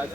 आयज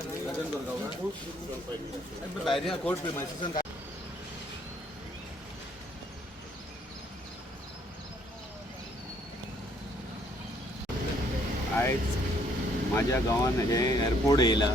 माझ्या गांवांत हे एअरपोर्ट येयला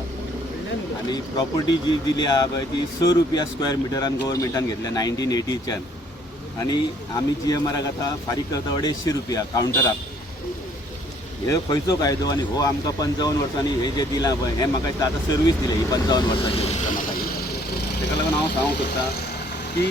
आणि प्रॉपर्टी जी दिली आहा पळय ती 6 रुपया स्क्वेअर मिटरान गव्हर्मेंटान घेतल्या 1980च्यान आणि आमी GMRक आतां फारीक करता 250 रुपया कावंटराक. हे खंयचो कायदो आनी हो आमकां 55 वर्सांनी हे जे दिलां पळय हें म्हाका दिसता आतां सर्वीस दिली ही 55 वर्सांची म्हाका ही. ताका लागून हांव सांगूंक सोदतां की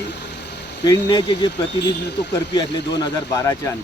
पेडण्याचे जे प्रतिनिधित्व करपी आसले 2012च्यान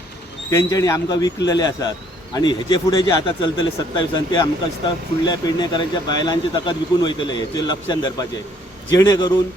तेंच्यांनी आमकां विकलेले आसात आणि हेचे फुडें जे आतां चलतले 27 ते आमकां दिसता फुडल्या पेडणेकारांच्या बायलांचे ताकद विकून वयतले हेचेर लक्षांत धरपाचें जेणे करून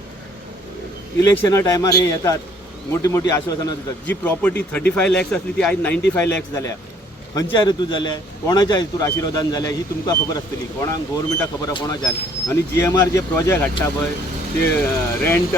इलेक्शना टायमार हे येतात मोठी मोठी आश्वासनां दितात. जी प्रॉपर्टी 35 लॅक्स आसली ती आयज 95 लॅक्स जाल्या. खंयच्या हेतून जाल्या कोणाच्या हेतून आशिर्वादान जाल्या ही तुमकां खबर आसतली कोणाक गव्हर्मेंटाक खबर आहा कोणाच्यान. आणि GMR जे प्रोजेक्ट हाडटा पळय ते रेंट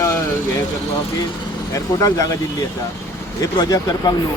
हे करपाक एअरपोर्टाक जागा दिल्ली आसा हे प्रोजेक्ट करपाक न्हू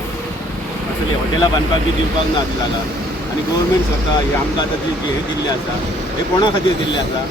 असले हॉटेलां बांदपाक बी दिवपाक ना जागा. आणि गव्हर्मेंट स्वता हे आमकां आतां जी हे दिल्लें आसा हे कोणा खातीर दिल्लें आसा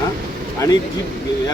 हां. आणि जी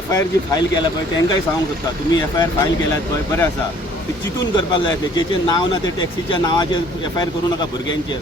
FIR जी फायल केला पळय तांकांय सांगूंक सोदता तुमी FIR फायल केल्यात पळय बरें आसा ते चिंतून करपाक जाय आसलें जेचें नांव ना ते टॅक्सीच्या नांवाचेर FIR करूं नाका भुरग्यांचेर.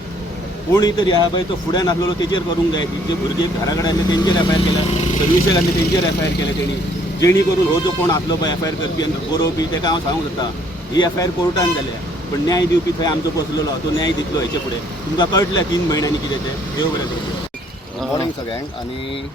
कोणीय तरी आहा पळय तो फुड्यान आसलेलो तेचेर करूंक जाय जे भुरगे घरा कडेन आसले तेंचेर FIR केल्या सर्विसेक आसले तेंचेर FIR केले तेणी जेणी करून हो जो कोण आसलो पळय FIR करपी आनी बरोवपी ताका हांव सांगूंक सोदता ही FIR कोर्टान जाल्या पण न्याय दिवपी थंय आमचो बसलेलो तो न्याय दितलो हेचे फुडें तुमकां कळटलें 3 म्हयन्यांनी कितें तें देव बरें करूं. मॉर्निंग सगळ्यांक. आणि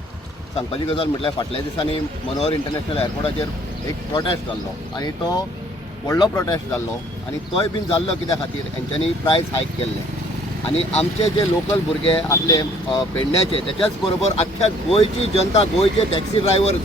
सांगपाची गजाल म्हटल्यार फाटल्या दिसांनी मनोहर इंटरनॅशनल एअरपोर्टाचेर एक प्रोटेस्ट जाल्लो आणि तो व्हडलो प्रोटेस्ट जाल्लो आणि तोय बीन जाल्लो कित्या खातीर हेंच्यांनी प्रायस हायक केल्ले आणि आमचे जे लोकल भुरगे आसले पेडण्याचे त्याच्याच बरोबर आख्ख्या गोंयची जनता गोंयचे टॅक्सी ड्रायव्हर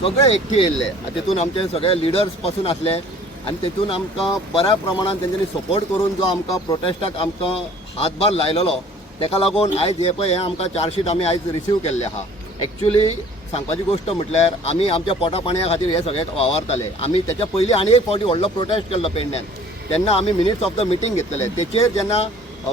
सगळे एकठी येयल्ले. तेतून आमचे सगळे लिडर्स पासून आसले आणि तेतून आमकां बऱ्या प्रमाणात तेंच्यांनी सपोर्ट करून जो आमकां प्रोटेस्टाक आमकां हातभार लायलेलो ताका लागून आयज हे पळय आमकां चार्जशीट आमी आयज रिसीव केल्ले आहा. एक्चुअली सांगपाची गोष्ट म्हटल्यार आमी आमच्या पोटा पाणया खातीर हे सगळे वावरताले. आमी त्याच्या पयलीं आनी एक फावटी व्हडलो प्रोटेस्ट केल्लो पेडण्यान तेन्ना आमी मिनिट्स ऑफ द मिटींग घेतलेले. तेचेर जेन्ना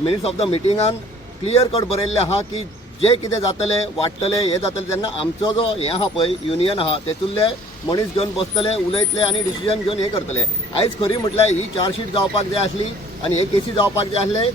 मिनिट्स ऑफ द मिटिंगान क्लियर कट बरयल्लें आहा की जे कितें जातले वाडटले हे जातले तेन्ना आमचो जो हे आहा पळय युनियन आहा तेतूंतले मनीस घेवन बसतले उलयतले आनी डिसिजन घेवन हे करतले. आयज खरी म्हटल्यार ही चार्जशीट जावपाक जाय आसली आनी हे केसी जावपाक जाय आसले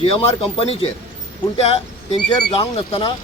GMR कंपनीचेर पूण त्या तेंचेर जावंक नासतना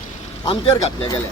आमचेर घातले गेले.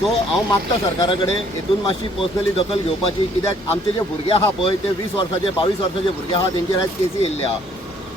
सो हांव मागता सरकारा कडेन हेतून मातशी पर्सनली दखल घेवपाची कित्याक आमचे जे भुरगे आहा पळय ते 20 वर्साचे 22 वर्साचे भुरगे आहा तेंचेर आयज केसी येयल्ले आहा.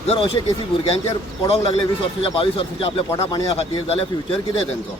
जर अशे केसी भुरग्यांचेर पडोंक लागले 20 वर्साच्या 22 वर्साच्या आपल्या पोटा पाणया खातीर जाल्यार फ्युचर कितें तेंचो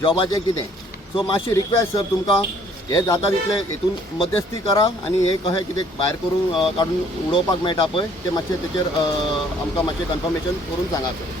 जॉबाचें कितें. सो मातशी रिक्वेस्ट सर तुमकां हे जाता तितले हेतून मध्यस्थी करा आणि हे कशें कितें भायर करून काडून उडोवपाक मेळटा पळय ते मातशें तेचेर आमकां मातशें कन्फर्मेशन करून सांगा सर.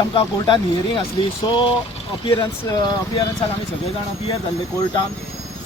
आमकां कोर्टान हियरींग आसली सो अपियरन्साक आमी सगळे जाण अपियर जाल्ले कोर्टान.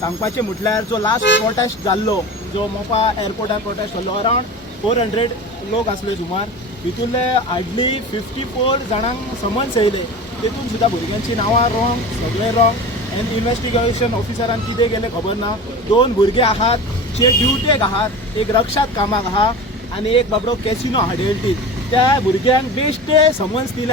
सांगपाचें म्हटल्यार जो लास्ट प्रोटेस्ट जाल्लो जो मोपा एअरपोर्टार प्रोटेस्ट जाल्लो अरावंड 400 लोक आसले सुमार तितूंतले हार्डली 54 जाणांक समन्स येयले. तेतून सुद्दां भुरग्यांची नांवां रॉंग सगळे रॉंग एंड इन्व्हेस्टिगेशन ऑफिसरान कितें केलें खबर ना. 2 भुरगे आहात जे ड्युटेक आहात एक रक्षात कामाक आहा आनी एक बाबडो कॅसिनो हाडेलटी त्या भुरग्यांक बेश्टे समन्स दिले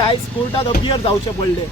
आयज कोर्टात अपियर जावचे पडले.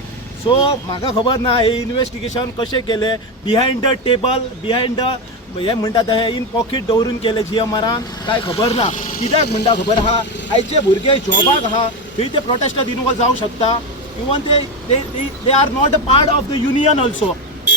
सो म्हाका खबर ना हे इन्व्हेस्टिगेशन कशें केलें behind the table behind the हे म्हणटा ते इन पॉकेट दवरून केले GMRन काय खबर ना. कित्याक म्हणटा खबर आहा आयचे भुरगे जॉबाक आहा थंय ते प्रोटेस्टात इनवॉल्व जावंक शकता. इवन ते are not a part of the union also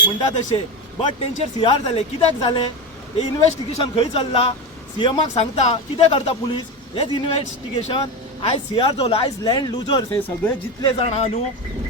म्हणटा तशें. बट तेंचेर CR जाले कित्याक जालें हे इन्व्हेस्टिगेशन खंय चल्लां CMक सांगता कितें करता पुलीस हेच इन्व्हेस्टिगेशन. आयज CR जालो आयज लँड लुजर्स हे सगळे जितले जाण आहा न्हू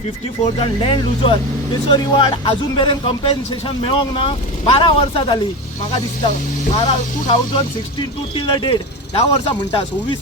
54 जाण लँड लुजर तेचो रिवार्ड अजून मेरेन कम्पेन्सेशन मेळोंक ना. 12 वर्सां जाली म्हाका दिसता 2016 टू टील द डेट 10 वर्सां म्हणटा 26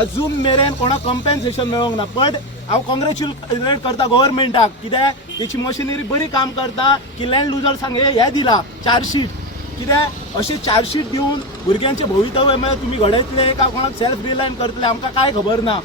अजून मेरेन कोणाक कम्पेन्सेशन मेळोंक ना. बट हांव कॉंग्रेच्युलेट करता गव्हर्मेंटाक कित्याक तेची मशिनरी बरी काम करता की लँड लुजर्सांक हे दिला चार्जशीट कित्याक अशें चार्जशीट दिवन भुरग्यांचें भवितव्य म्हळ्यार तुमी घडयतले काय कोणाक सेल्फ रिलायन करतले आमकां कांय खबर ना.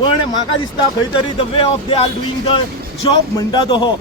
पण म्हाका दिसता खंय तरी the way of they are doing the job म्हणटा तो हो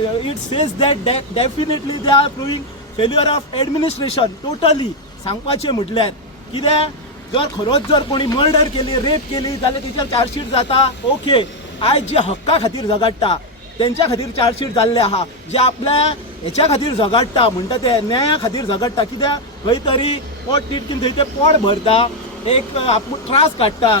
it says that definitely they are proving failure of administration totally. सांगपाचें म्हटल्यार कित्याक जर खरोच जर कोणी मर्डर केली रेप केली जाल्यार तेचेर चार्जशीट जाता ओके. आयज जे हक्का खातीर झगडटा त्यांच्या खातीर चार्जशीट जाल्ले आहा जे आपल्या हेच्या खातीर झगडटा म्हणटा ते न्याया खातीर झगडटा कित्याक खंय तरी पोट तिडकीन थंय ते पोट भरता एक आपूण त्रास काडटा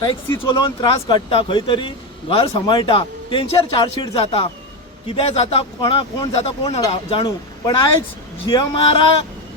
टॅक्सी चलोवन त्रास काडटा खंय तरी घर सांबाळटा तेंचेर चार्जशीट जाता कितें जाता कोण जाता कोण जाणू पण आयज GMR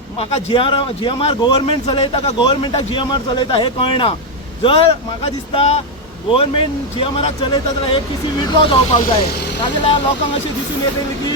म्हाका GMR गव्हर्मेंट चलयता काय गव्हर्मेंटाक GMR चलयता हें कळना जर म्हाका दिसता गव्हर्मेंट GMRाक चलयता जाल्यार एक किसी विड्रॉ जावपाक जाय नाजाल्यार लोकांक अशें दिसून येतलें की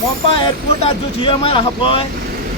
मोपा एअरपोर्टार जो GMR आहा पळय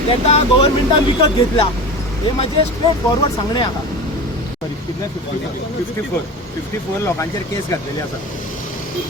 तेका गव्हर्मेंटान विकत घेतला हे म्हाजें स्ट्रेट फॉरवर्ड सांगणें आहा 54 लोकांचेर केस घातलेली आसा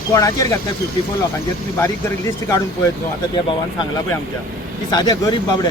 कोणाचेर घातल्या 54 लोकांचेर तुम्ही बारीक करून लिस्ट काढून पळयत न्हू आता त्या भावान सांगला पळय आमच्या की सादे गरीब बाबडे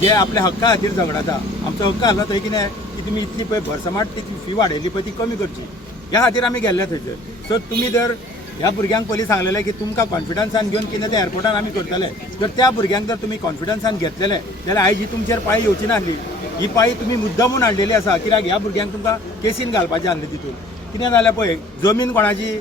जे आपल्या हक्का खातीर झगडता आमचो हक्क आसलो थंय कितें की तुमी इतली पळय भरसमाट ती फी वाडयली पळय ती कमी करची ह्या खातीर आमी गेल्ले थंयसर सो तुमी जर ह्या भुरग्यांक पयलीं सांगलेलें की तुमकां कॉन्फिडन्सान घेवन कितें त्या एअरपोर्टार आमी करतले जर त्या भुरग्यांक जर तुमी कॉन्फिडन्सान घेतलेले जाल्यार आयज ही तुमचेर पाळी येवची नासली ही पाळी तुमी मुद्दामून हाडलेली आसा कित्याक ह्या भुरग्यांक तुमकां केसीन घालपाचें आसलें तितून कितें जाल्यार पळय जमीन कोणाची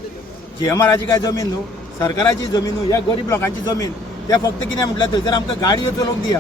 GMRाची काय जमीन न्हू सरकाराची जमीन न्हू ह्या गरीब लोकांची जमीन त्या फक्त कितें म्हटल्यार थंयसर आमकां गाडयो चलोवंक दिया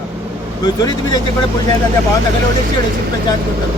थंयसरी तुमी तेंचे कडेन पयशे येता त्या भावान तागेले 150 रुपया चार्ज करतात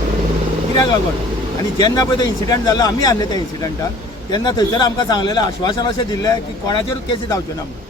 कित्याक लागून आनी जेन्ना पळय तो इन्सिडंट जालो आमी आहले त्या इन्सिडंटान तेन्ना थंयसर आमकां सांगलेलें आश्वासन अशें दिल्लें की कोणाचेरूच केसी जावच्यो ना म्हणून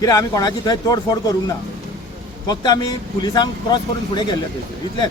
कित्याक आमी कोणाची थंय तोडफोड करूंक ना फक्त आमी पुलिसांक क्रॉस करून फुडें गेल्ले थंयसर इतलेंच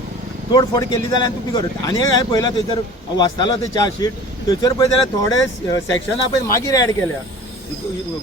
तोडफोड केली जाल्यार तुमी करत आनी हांवें पळयलां थंयसर वाचतालो ते चार्जशीट थंयसर पळय जाल्यार थोडे सेक्शनां पळय मागीर एड केल्या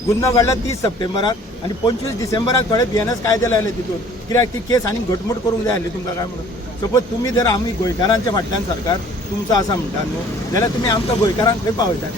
गुन्हो घडला 30 सप्टेंबराक आनी 25 डिसेंबराक थोडे BNS कायदे लायले तितून कित्याक ती केस आनी घटमूट करूंक जाय आसली तुमकां काय म्हणून सपोज तुमी जर आमी गोंयकारांच्या फाटल्यान सरकार तुमचो आसा म्हणटा न्हू जाल्यार तुमी आमकां गोंयकारांक खंय पावयता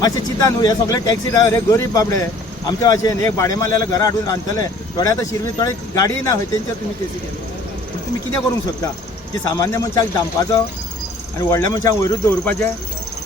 मातशें चिंता न्हू हे सगळे टॅक्सी ड्रायव्हर हे गरीब बाबडे आमच्या भाशेन एक भाडे मारलेले घरा हाडून रांदतले थोडे आतां शिरवी थोडे गाडी ना खंय तेंचेर तुमी केसी केले पूण तुमी कितें करूंक शकता की सामान्य मनशाक दामपाचो आनी व्हडल्या मनशाक वयरूच दवरपाचें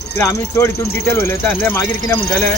कित्याक आमी चड हितून डिटेल उलयता आसले मागीर कितें म्हणटले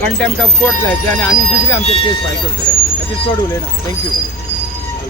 कंटेम्प्ट ऑफ कोर्ट लायतले आनी दुसरी आमचेर केस फायल करतले खातीर चड उलयना थँक्यू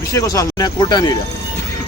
विषय कसो आसलो कोर्टान येयल्या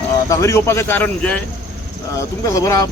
हांगा येवपाचें कारण म्हणजे तुमकां खबर आहा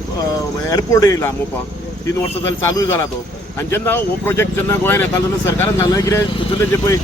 एअरपोर्ट येयला मोपा 3 वर्सां जाली चालूय जाला तो आनी जेन्ना हो प्रोजेक्ट जेन्ना गोंयांत येता तेन्ना सरकारान सांगलें कितें थंयसरले जे पळय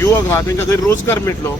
युवक आहा तांकां थंय रोजगार मेळटलो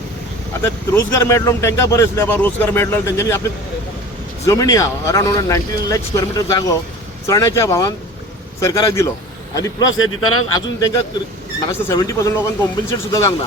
आतां रोजगार मेळटलो म्हण तांकां बरें दिसलें बाबा रोजगार मेळटलो आनी तेंच्यांनी आपली जमिनी आहा अरावंड 19 लाख स्क्वेअर मिटर जागो चण्याच्या भावान सरकाराक दिलो आनी प्लस हे दिताना अजून तांकां म्हाका दिसता 70% लोकांक कॉम्पन्सेट सुद्दां जावंक ना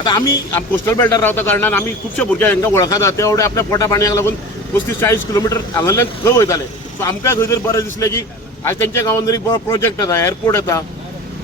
आतां आमी कोस्टल बेल्टार रावता कारणान आमी खुबशे भुरगे हांकां वळखता ते एवढे आपल्या पोटा पाणयाक लागून 35-40 किलोमिटर हांगांतल्यान खंय वयताले सो आमकां खंय तरी बरें दिसलें की आज तेंच्या गांवांत जरी बरो प्रोजेक्ट येता एअरपोर्ट येता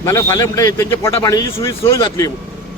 नाल्यार फाल्यां म्हणल्यार तेंच्या पोटा पाणयाची सोय जातली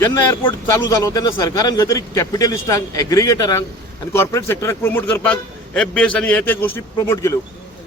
जेन्ना एअरपोर्ट चालू जालो तेन्ना सरकारान खंय तरी कॅपिटलिस्टांक एग्रिगेटरांक आनी कॉर्पोरेट सेक्टराक प्रमोट करपाक एप-बेस आनी हे ते गोश्टी प्रमोट केल्यो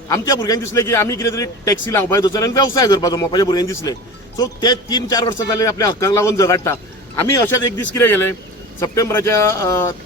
आमच्या भुरग्यांक दिसलें की आमी कितें तरी टॅक्सी लावपाक थंयसर आनी वेवसाय करपाचो मोपाच्या भुरग्यांक दिसलें सो ते 3-4 वर्सां जाले आपल्या हक्कांक लागून झगडटा आमी अशेंच एक दीस कितें केलें सप्टेंबराच्या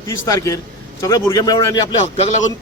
30 तारखेर सगळे भुरगे मेळून आनी आपल्या हक्काक लागून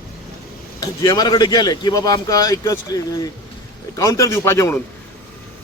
GMR कडेन गेले की बाबा आमकां एक कावंटर दिवपाचें म्हणून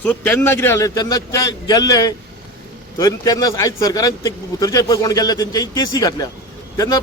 सो तेन्ना कितें जालें तेन्ना ते गेल्ले थंय तेन्ना आयज सरकारान ते उतरचे पळय कोण गेल्ले तेंच्यानी केसी घातल्या तेन्ना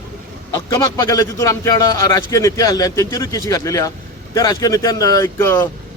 हक्क मागपाक गेले तितून आमच्या वांगडा राजकीय नेते आसले आनी तेंचेरूय केसी घातलेली आहा त्या राजकीय नेत्यान एक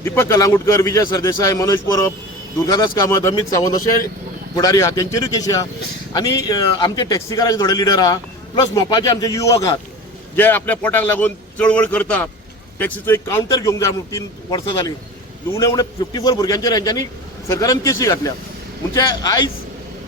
दीपक कलांगुटकर विजय सरदेसाय मनोज परब दुर्गादास कामत अमित सावंत अशे फुडारी आहा तेंचेरूय केसी आहा आनी आमचे टॅक्सीकाराचे थोडे लिडर आहा प्लस मोपाचे आमचे युवक आहात जे आपल्या पोटाक लागून चळवळ करता टॅक्सीचो एक कावंटर घेवंक जाय म्हणून 3 वर्सां जालीं उणे 54 भुरग्यांचेर हेंच्यांनी सरकारान केसी घातल्या म्हणजे आयज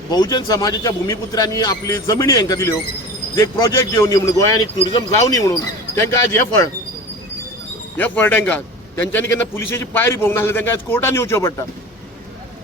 बहुजन समाजाच्या भुमिपुत्रांनी आपली जमिनी हांकां दिल्यो एक प्रोजेक्ट घेवन न्ही म्हणून गोंयांत एक टुरिजम जावं न्ही म्हणून तांकां आयज हे फळ तांकां तेंच्यांनी केन्ना पुलिशेची पायरी पळोवंक नासले तांकां आयज कोर्टान येवचें पडटा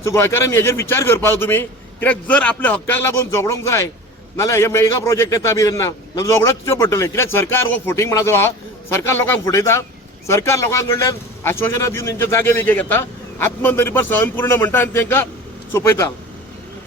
सो गोंयकारांनी हेजेर विचार करपाचो तुमी कित्याक जर आपल्या हक्काक लागून झगडोंक जाय नाल्यार हे मेगा प्रोजेक्ट येता बी तेन्ना नाल्यार झगडोच पडटलें कित्याक सरकार हो फुटींग म्हणा आहा सरकार लोकांक फुटयता सरकार लोकां कडल्यान आश्वासनां दिवन तेंचे जागे वेगळे घेता आत्मनिर्भर स्वयंपूर्ण म्हणटा आनी तांकां सोंपयता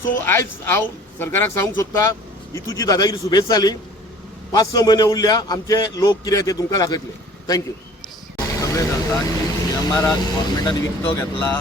सो आयज हांव सरकाराक सांगूंक सोदता ही तुजी दादागिरी सुबेज जाली 5-6 म्हयने उरल्या आमचे लोक कितें ते तुमकां दाखयतले थँक्यू सगळें जाता की GMRाक गव्हर्मेंटान विकतो घेतला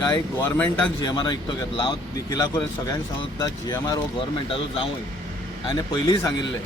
काय गव्हर्मेंटाक GMR विकतो घेतला हांव निखिलाक सगळ्यांक सांगता GMR हो गव्हर्मेंटाचो जावूंय हांवें पयलीं सांगिल्लें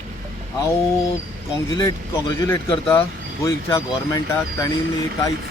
हांव कॉंग्रेच्युलेट करता गोंयच्या गव्हर्मेंटाक तांणी कांयच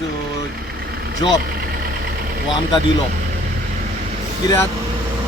जॉब हो आमकां दिलो कित्याक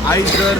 आयज जर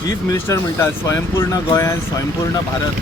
चीफ मिनिस्टर म्हणटा स्वयंपूर्ण गोंयान स्वयंपूर्ण भारत,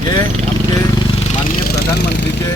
हे आमचे माननीय प्रधानमंत्रीचे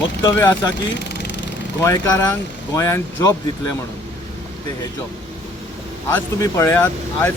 वक्तव्य आसा की गोंयकारांक गोंयान जॉब दितले म्हणून, ते हे जॉब आज तुम्ही पळयात, आज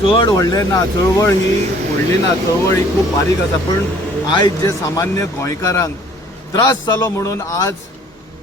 चड व्हडले ना, चळवळ ही व्हडली ना, चळवळ ही खूप बारीक आसा, पण आयज जे सामान्य गोंयकारांक त्रास जालो म्हणून आज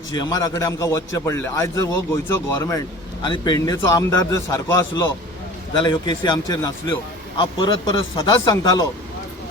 GMR कडेन आमकां वचचें पडलें. आयज जर हो गोंयचो गव्हर्मेंट आनी पेडणेचो आमदार जर सारको आसलो जाल्यार ह्यो केसी आमचेर नासल्यो. हांव परत परत सदांच सांगतालो,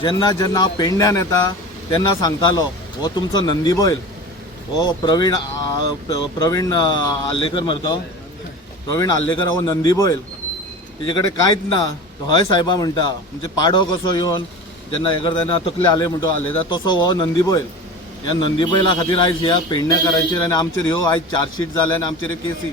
जेन्ना जेन्ना हांव पेडण्यान येता तेन्ना सांगतालो, हो तुमचो नंदी बैल, हो प्रवीण आल्लेकर मरतो, प्रवीण आल्लेकर हो नंदी बैल, तेजे कडेन कांयच ना, तो हय सायबा म्हणटा, म्हणजे पाडो कसो येवन जेन्ना हे करता तेन्ना तकले आले म्हणटो आलेता, तसो हो नंदी बैल. ह्या नंदी बैला खातीर आयज ह्या पेडणेकारांचेर आनी आमचेर ह्यो आयज चार्जशीट जाल्या आनी आमचेर केसी.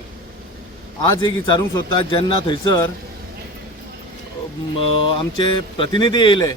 आज एक विचारूंक सोदता, जेन्ना थंयसर आमचे प्रतिनिधी येयले,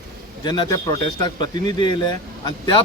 जेन्ना त्या प्रोटेस्टाक प्रतिनिधी येयले आनी त्या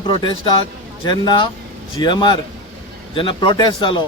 प्रोटेस्टाक जेन्ना GMR जेन्ना प्रोटेस्ट जालो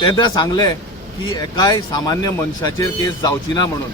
तेन्ना सांगले की एकाय सामान्य मनशाचेर केस जावची ना म्हणून.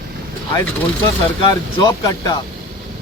आयज गोंयचो सरकार जॉब काडटा,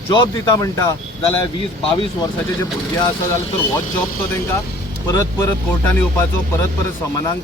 जॉब दिता म्हणटा, जाल्यार 20-22 वर्साचे जे भुरगे आसा जाल्यार तर हो जॉब तो तांकां परत परत कोर्टान येवपाचो, परत परत समानांक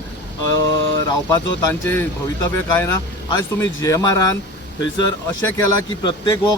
रावपाचो, तांचे भवितव्य काय ना. आज तुम्ही GMRान थंयसर अशें केलां की प्रत्येक हो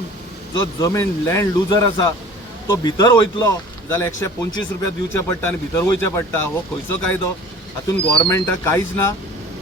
जो जमीन लँड लुजर आसा तो भितर वयतलो जाल्यार 125 रुपया दिवचे पडटा आनी भितर वयचें पडटा. हो खंयचो कायदो? हातून गव्हर्मेंटाक कांयच ना.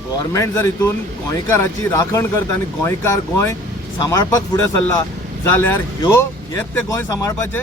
गव्हर्मेंट जर हितून गोंयकाराची राखण करता आनी गोंयकार गोंय सांबाळपाक फुडें सरला जाल्यार हेच ते गोंय सांबाळपाचे.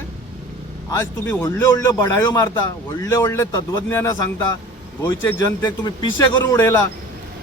आज तुम्ही व्हडल्यो व्हडल्यो बडायो मारता, व्हडले व्हडले तत्वज्ञाना सांगता, गोंयचे जनतेक तुम्ही पिशे करून उडयला.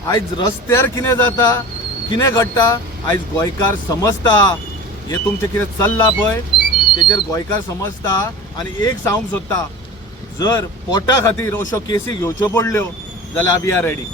आयज रस्त्यार कितें जाता, कितें घडटा, आयज गोंयकार समजता. हे तुमचें कितें चल्लां पळय तेजेर गोंयकार समजता. आनी एक सांगूंक सोदता, जर पोटा खातीर अश्यो केसी घेवच्यो पडल्यो जाल्यार वी आर रेडी.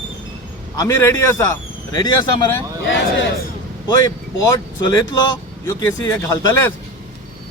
आमी रेडी आसा मरे. पळय पोट चलयतलो, ह्यो केसी हे घालतलेच.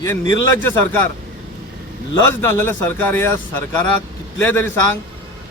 हे निर्लज्ज सरकार, लज नासलेलें सरकार. ह्या सरकाराक कितले तरी सांग,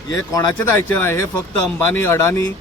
हे कोणाचेच आयचे ना, हे फक्त अंबानी अडानी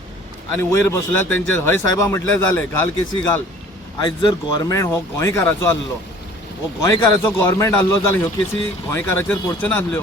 आनी वयर बसल्यार तेंचे हय सायबा म्हटलें जालें, घाल केसी घाल. आयज जर गव्हर्मेंट हो गोंयकाराचो आसलो, हो गोंयकाराचो गव्हर्मेंट आसलो जाल्यार ह्यो केसी गोंयकाराचेर पडच्यो नासल्यो.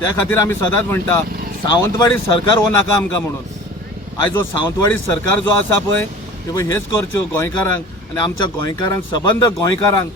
त्या खातीर आमी सदांच म्हणटा, सावंतवाडी सरकार हो नाका आमकां म्हणून. आयज हो सावंतवाडी सरकार जो आसा पळय ते पळय हेच करच्यो गोंयकारांक आनी आमच्या गोंयकारांक, सबंद गोंयकारांक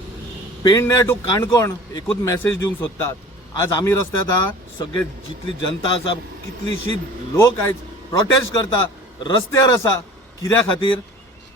पेडणे टू काणकोण एकूच मॅसेज दिवंक सोदतात. आज आमी रस्त्यार आहा, सगळे जितली जनता आसा, कितलीशी लोक आयज प्रोटेस्ट करता, रस्त्यार आसा. कित्या खातीर?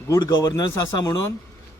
गूड गव्हर्नन्स आसा म्हणून.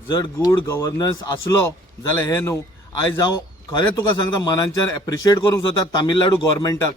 जर गूड गव्हर्नन्स आसलो जाल्यार हे न्हू. आयज हांव खरें तुका सांगता, मनांच्यान एप्रिशिएट करूंक सोदता तामिळनाडू गव्हर्मेंटाक,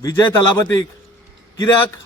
विजय थलापतीक. कित्याक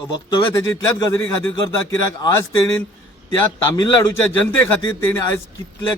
वक्तव्य तेजे इतल्याच गजाली खातीर करता, कित्याक आज तेणीन त्या तामिळनाडूच्या जनते खातीर तेणी आयज कितले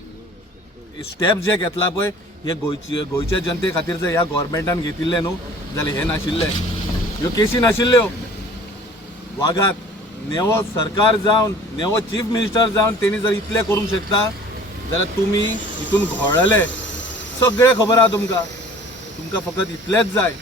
स्टेप जे घेतला पळय, हे गोंयच्या जनते खातीर जर ह्या गव्हर्मेंटान घेतिल्ले न्हू जाल्यार हे नाशिल्ले, ह्यो केसी नाशिल्ल्यो. वागात नेवो सरकार जावन, नेवो चीफ मिनिस्टर जावन तेणी जर इतले करूंक शकता जाल्यार तुमी हितून घोळले. सगळे खबर आहा तुमकां. तुमकां फकत इतलेच जाय,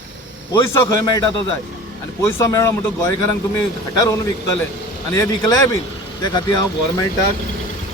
पयसो खंय मेळटा तो जाय. आनी पयसो मेळ्ळो म्हणटून गोंयकारांक तुमी घाटार व्हरून विकतले, आनी हे विकले बीन. ते खातीर हांव गव्हर्मेंटाक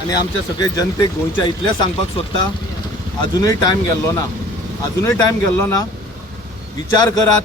आनी आमच्या सगळे जनतेक गोंयच्या इतलें सांगपाक सोदता, अजुनूय टायम गेल्लो ना. विचार करात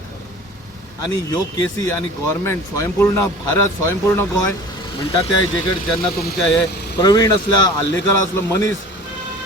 आनी ह्यो केसी आनी गव्हर्मेंट स्वयंपूर्ण भारत, स्वयंपूर्ण गोंय म्हणटा त्या हेजेकडे जेन्ना तुमच्या हे प्रवीण असल्या आल्लेकर असलो मनीस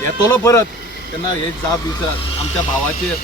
येतलो परत, तेन्ना हे जाप विचारात. आमच्या भावाचेर,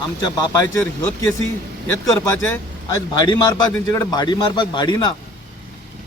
आमच्या बापायचेर ह्योच केसी हेच करपाचे. आयज भाडी मारपाक तेंचे कडेन भाडी मारपाक भाडी ना,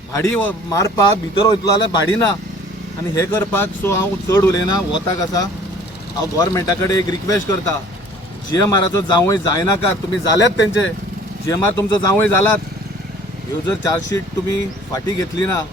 भाडी मारपाक भितर वयतलो जाल्यार भाडी ना आनी हे करपाक. सो हांव चड उलयना, वताक आसा. हांव गव्हर्मेंटा कडेन एक रिक्वेस्ट करता, GMRाचो जावंय जायनाका, तुमी जाल्यात तेंचे. GMR तुमचो जावंय जालात. ह्यो जर चार्जशीट तुमी फाटीं घेतली ना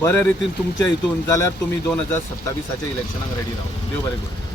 बऱ्या रितीन तुमच्या हितून जाल्यार तुमी 2027च्या इलेक्शनाक रेडी राव. देव बरें करूं.